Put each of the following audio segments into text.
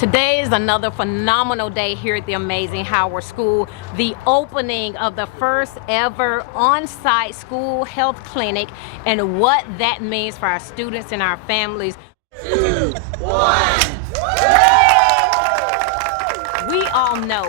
Today is another phenomenal day here at the amazing Howard School, the opening of the first ever on-site school health clinic and what that means for our students and our families. 2, 1. We all know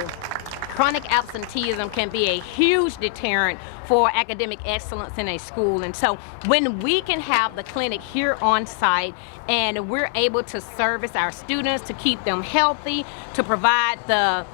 chronic absenteeism can be a huge deterrent for academic excellence in a school, and so when we can have the clinic here on site and we're able to service our students, to keep them healthy, to provide the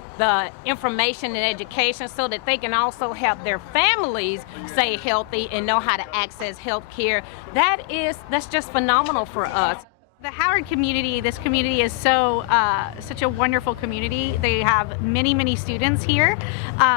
information and education so that they can also help their families stay healthy and know how to access health care, that's just phenomenal for us. The Howard community, this community is such a wonderful community. They have many students here.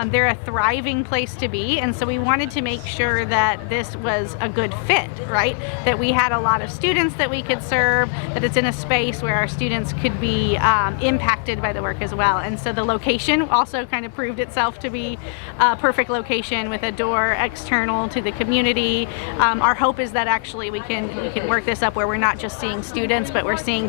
They're a thriving place to be, and so we wanted to make sure that this was a good fit, right? That we had a lot of students that we could serve, that it's in a space where our students could be impacted by the work as well. And so the location also kind of proved itself to be a perfect location with a door external to the community. Our hope is that actually we can work this up where we're not just seeing students, but we're seeing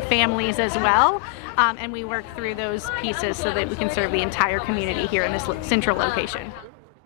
families as well, and we work through those pieces so that we can serve the entire community here in this central location.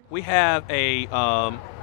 We have a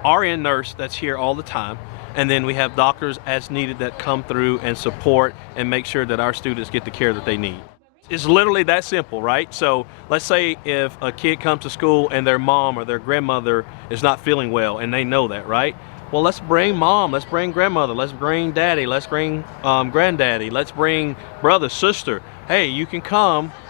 RN nurse that's here all the time, and then we have doctors as needed that come through and support and make sure that our students get the care that they need. It's literally that simple, right? So let's say if a kid comes to school and their mom or their grandmother is not feeling well, and they know that, right? Well, let's bring mom, let's bring grandmother, let's bring daddy, let's bring granddaddy, let's bring brother, sister. Hey, you can come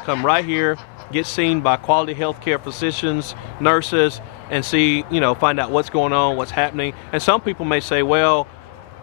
right here, get seen by quality healthcare physicians, nurses, and see, find out what's going on, what's happening. And some people may say, well,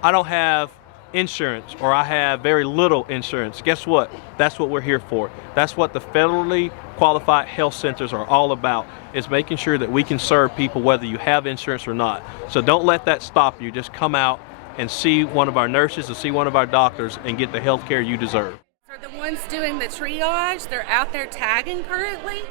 I don't have insurance, or I have very little insurance. Guess what? That's what we're here for. That's what the federally qualified health centers are all about, is making sure that we can serve people whether you have insurance or not. So don't let that stop you. Just come out and see one of our nurses or see one of our doctors and get the health care you deserve. For the ones doing the triage, they're out there tagging currently.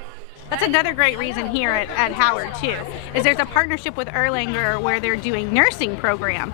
That's another great reason here at Howard too, is there's a partnership with Erlanger where they're doing nursing program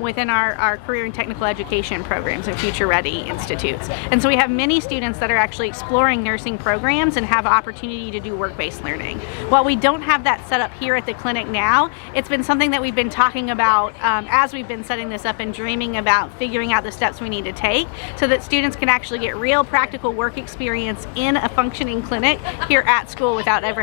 within our career and technical education programs and future ready institutes. And so we have many students that are actually exploring nursing programs and have opportunity to do work-based learning. While we don't have that set up here at the clinic now, it's been something that we've been talking about as we've been setting this up and dreaming about figuring out the steps we need to take so that students can actually get real practical work experience in a functioning clinic here at school without ever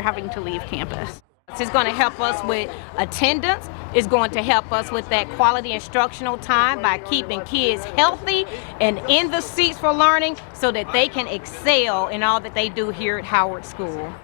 having to leave campus. It's going to help us with attendance. It's going to help us with that quality instructional time by keeping kids healthy and in the seats for learning so that they can excel in all that they do here at Howard School.